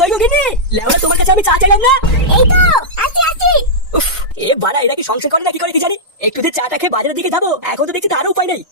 কই গো গিন্নি, লেওরা তোমার কাছে আমি চা চাইলাম না। এই তো আসছি আসছি। উফ, এ বাড়া এরা কি সংসার করে না কি করে কি জানি। একটু যে চাটা খেয়ে বাজারের দিকে যাবো, এখন তো দেখছি তারও উপায় নেই।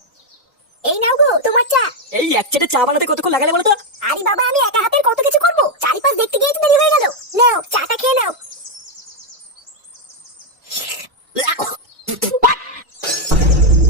এই নাও গো তোমার চা। এই এক চেটে চা বানাতে কতক্ষণ লাগালে বলো তো? আরে বাবা আমি একা হাতের কত কিছু করবো, চারিপাশ দেখতে গিয়ে তো দেরি হয়ে গেল। নাও চাটা খেয়ে নাও।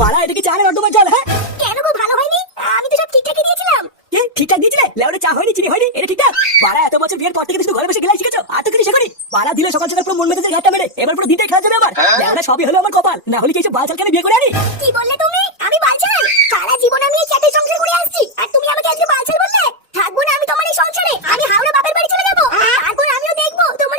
বাড়া এটা কি চা না তোমার জল? হ্যাঁ কেন গো ভালো হয়নি? আমি তো সব ঠিকঠাকই দিয়েছিলাম। কে ঠিকঠাক দিয়েছিলে? লেওরা চা হয়নি, চিনি হয়নি, এটা ঠিকঠাক? বাড়া এত বছর বিয়ের পর থেকে শুধু ঘরে বসে গেলাই শিখেছো, আর তো কিছু শেখনি। বাড়া দিলে সকাল সকাল পুরো মন মেজাজে ঘাটটা মেরে এবার পুরো দিনটাই খাওয়া যাবে আমার। লেওরা সবই হলো আমার কপাল, না হলে কি এসব বালছাল কেন বিয়ে করে আনি? কি বললে তুমি? আমি বালছাল? সারা জীবন আমি এই চ্যাটের সংসার করে আসছি, আর তুমি আমাকে আজকে বালছাল বললে? থাকবো না আমি তোমার এই সংসারে, আমি হাওড়া বাপের বাড়ি চলে যাবো। তারপর আমিও দেখবো তোমার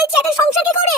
এই চ্যাটের সংসার কি করে।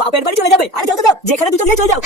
বাপের বাড়ি চলে যাবে? আরে যাও তো যাও, যেখানে দুটো গিয়ে চলে যাও।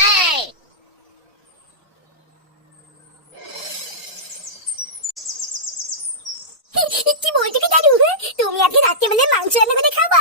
কি বলছো কি দাদু? তুমি আজকে রাত্রিবেলা মাংস রান্না করে খাবো?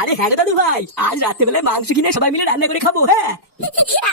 আরে হ্যাঁ রে দাদু ভাই, আজ রাত্রেবেলায় মাংস কিনে সবাই মিলে রান্না করে খাবো। হ্যাঁ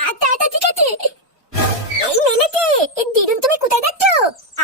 আচ্ছা আচ্ছা ঠিক আছে। এই মেলেতে দিদুন তুমি কোথায় যাচ্ছ?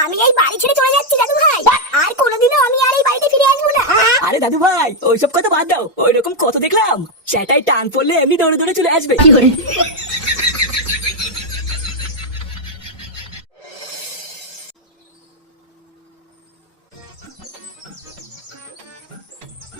আমি এই বাড়ি ছেড়ে চলে যাচ্ছি দাদু ভাই, আর কোনোদিনও আমি আর এই বাড়িতে ফিরে আসবো না। আরে দাদু ভাই ওইসব কথা বাদ দাও, ওই রকম কত দেখলাম, সেটাই টান পড়লে এমনি দৌড়ে দৌড়ে চলে আসবে।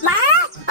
মা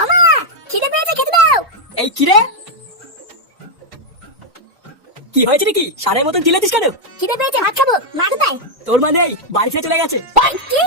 ও মা, খিদে পেয়েছে, খেতে দাও। এই কি রে, কি হয়েছে নাকি? সারের মতন চিল্লাতিস কেন? খিদে পেয়েছে, ভাত খাবো। মা কোথায়? তোর মা নেই, বাড়ি ছেড়ে চলে গেছে। কি?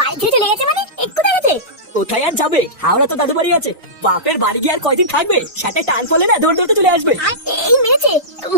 বাড়ি ছেড়ে চলে গেছে মানে? কোথায় গেছে? কোথায় আর যাবে, হাওড়া তো দাদু বাড়ি আছে। বাপের বাড়ি গিয়ে আর কয়দিন থাকবে, সেটাই টান পড়লে না দৌড় দৌড়তে চলে আসবে। আর এই মেরেছে,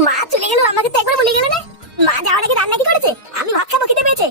মা চলে গেল, আমাকে তো একবার বলে গেল না। মা যাওয়ার আগে রান্না কি করেছে? আমি ভাত খাবো, খিদে পেয়েছে।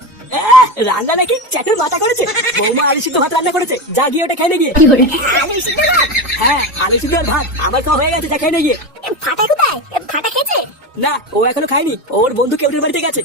রান্না নাকি চ্যাটের মাথা করেছে? বৌমা আলু সিদ্ধ ভাত রান্না করেছে, যা গিয়ে ওটা খাইলে গিয়ে। আলু সিদ্ধ ভাত? হ্যাঁ আলু সিদ্ধ আর ভাত আমার খাওয়া হয়ে গেছে, যা খাইলে গিয়ে। ফাটা কোথায়? ফাটা খেয়েছে? না ও এখনো খায়নি, ওর বন্ধু কেউটের বাড়িতে গেছে।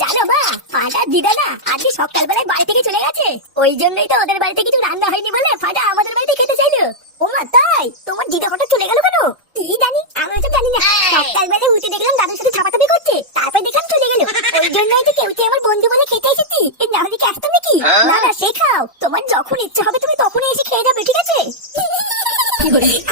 জানো মা, ফাটা দিদা না আজকে সকালবেলায় বাড়ি থেকে চলে গেছে। ওই জন্যই তো ওদের বাড়িতে কিছু রান্না হয়নি বলে ফাটা আমাদের বাড়িতে খেতে চাইলো। ও মা তাই? তোমার দিদা হঠাৎ চলে গেল কেন? কি জানি, আমি তো জানি না। সকালবেলায় উঠে দেখলাম দাদুর সাথে ঝাপাঝাপি করছে, তারপর দেখলাম চলে গেল। ওই জন্যই তো কেউটি আমার বন্ধু বলে খেতে এসেছি, না হলে কি আসতাম নাকি? না না শেখাও, তোমার যখন ইচ্ছে হবে তুমি তখনই এসে খেয়ে যাবে, ঠিক আছে?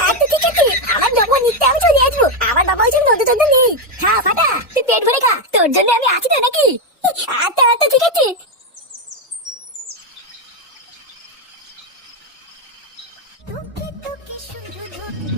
আচ্ছা ঠিক আছে, আমার যখন ইচ্ছে আমি চলে আসবো। আমার বাবা ওই জন্য নদী টদী নেই। খা ফাটা, তুই পেট ভরে খা, তোর জন্য আমি আছি তো নাকি? আচ্ছা আচ্ছা ঠিক আছে।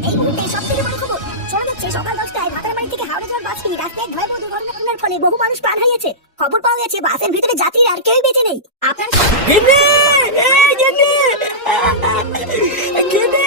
এই মুহূর্তে সব থেকে বড় খবর শোনা যাচ্ছে, সকাল 10টায় ভাতার বাড়ি থেকে হাওড়া যাওয়ার বাসটি রাস্তায় ভয়াবহ দুর্ঘটনার ফলে বহু মানুষ প্রাণ হারিয়েছে। খবর পাওয়া গেছে বাসের ভিতরে যাত্রীরা আর কেউই বেঁচে নেই। আপনার গিন্নি! এই গিন্নি! গিন্নি!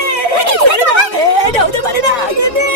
এটা হতে পারে না, গিন্নি!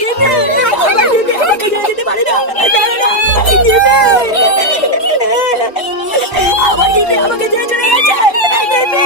গিন্নি! আমার গিন্নি আমাকে যেতে দিতে পারে না, জানো না? গিন্নি! আমার গিন্নি আমাকে ছেড়ে চলে গেছে, গিন্নি!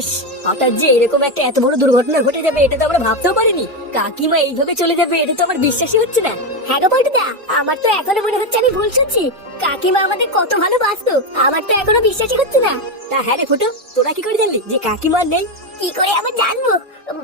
ইস, হঠাৎ যে এরকম একটা এত বড় দুর্ঘটনা ঘটে যাবে এটা তো আমরা ভাবতেও পারিনি। কাকিমা এইভাবে চলে যাবে এটা তো আমার বিশ্বাসই হচ্ছে না। হ্যাঁ গো বলটুদা, আমার তো এখনো মনে হচ্ছে আমি ভুল শুনছি। কাকিমা আমাদের কত ভালোবাসতো, আমার তো এখনো বিশ্বাসই হচ্ছে না। তা হ্যাঁ রে ফুটো, তোরা কি করে জানলি যে কাকিমা আর নেই? কি করে আমার জানবো?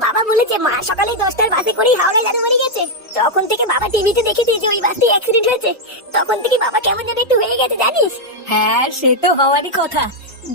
বাবা বলেছে মা সকালে 10টার বাসে করেই হাওড়া দাদু বাড়ি গেছে। তখন থেকে বাবা টিভিতে দেখেছে যে ওই বাসটি অ্যাক্সিডেন্ট হয়েছে, তখন থেকে বাবা কেমন যেন একটু হয়ে গেছে জানিস। হ্যাঁ সে তো হওয়ারই কথা,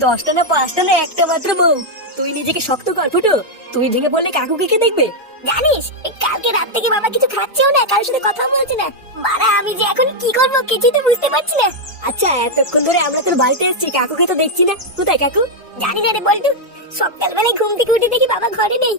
10টা না 5টা না একটা মাত্র বউ। তুই নিজেকে শক্ত কর ফুটো, তুই ভেঙে বললে কাকুকে কে দেখবে? জানিস কালকে রাত থেকে বাবা কিছু খাচ্ছেও না, কারোর সাথে কথা বলছে না। বাড়া আমি যে এখন কি করবো কিছুই তো বুঝতে পারছি না। আচ্ছা এতক্ষণ ধরে আমরা তোর বাড়িতে এসেছি, কাকুকে তো দেখছি না, কোথায় কাকু? জানি না রে বল্টু, সকালবেলায় ঘুম থেকে উঠে দেখি বাবা ঘরে নেই।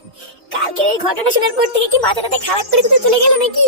কালকে এই ঘটনা শোনার পর থেকে কি মাথাটাতে খারাপ করে কোথাও চলে গেল নাকি?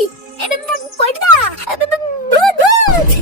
পল্টুদা, ভূত ভূত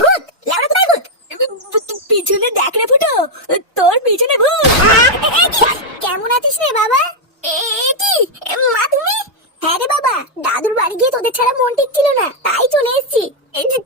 ভূত, লাউড়া কোথায় ভূত? পিছনে দেখ রে ফুটো, তোর পিছনে ভূত। কেমন আছিস রে বাবা? কি মা তুমি? হ্যাঁ রে বাবা, দাদুর বাড়ি গিয়ে তোদের ছাড়া মন ঠিক ছিল না, তাই চলে এসেছি।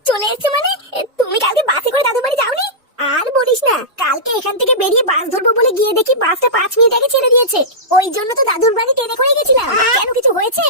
চলে এসেছি মানে তুমি কালকে বাসে করে দাদুর বাড়ি যাওনি? আর বলিস না, কালকে এখান থেকে বেরিয়ে বাস ধরবো বলে গিয়ে দেখি বাসটা 5 মিনিট আগে ছেড়ে দিয়েছে। ওই জন্য তো দাদুর বাড়ি ট্রেনে করে গেছিলাম। কেন কিছু হয়েছে?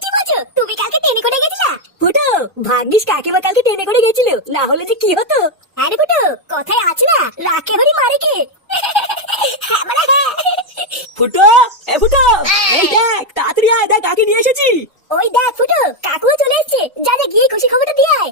কি ভাগ্যিস কাকিমা কালকে ট্রেনে করে গেছিল, না হলে যে কি হতো। আরে ফুটো, কথায় আছে না, রাখে হরি মারে কে। হ্যাঁ মানে হ্যাঁ। ফুটো, এ ফুটো, এই দেখ তাড়াতাড়ি আয়, দেখ কাকে নিয়ে এসেছি। ওই দেখ ফুটো, কাকুও চলে এসেছে, যা যা গিয়ে খুশি খবরটা দিয়ে আয়।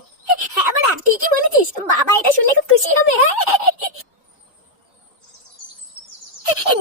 হ্যাঁ মানে ঠিকই বলেছিস, বাবা এটা শুনলে খুব খুশি হবে।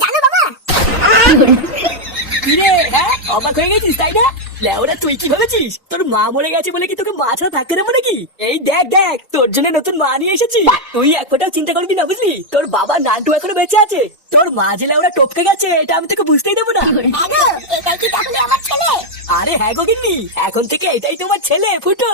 জানো বাবা, কিরে, হ্যাঁ অবাক হয়ে গেছিস তাই না? লেওরা তুই কি ভেবেছিস তোর মা মরে গেছে বলে কি তোকে মা ছাড়া থাকতে দেবো নাকি? এই দেখ দেখ তোর জন্য নতুন মা নিয়ে এসেছি। তুই এক ফোঁটাও চিন্তা করবি না, বুঝলি? তোর বাবা নান্টু এখনো বেঁচে আছে, তোর মা যে লেওরা টপকে গেছে এটা আমি তোকে বুঝতেই দেবো না। হ্যাঁ গো, এটাই কি তাহলে আমার ছেলে? আরে হ্যাঁ গো গিন্নি, এখন থেকে এটাই তোমার ছেলে ফুটো।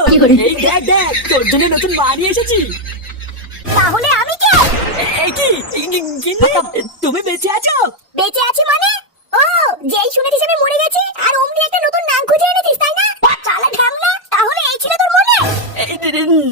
এই দেখ দেখ তোর জন্য নতুন মা নিয়ে এসেছি। তাহলে আমি কে? এই কি গিন্নি, তুমি বেঁচে আছো? বেঁচে আছি মানে? ও, যেই শুনেছিস আমি মরে গেছি আর অমনি একটা নতুন নাম খুঁজে এনেছিস তাই না? চালা ঢামলা, তাহলে এই ছিল তোর মনে?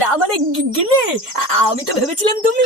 না মানে গিন্নি, আমি তো ভেবেছিলাম তুমি।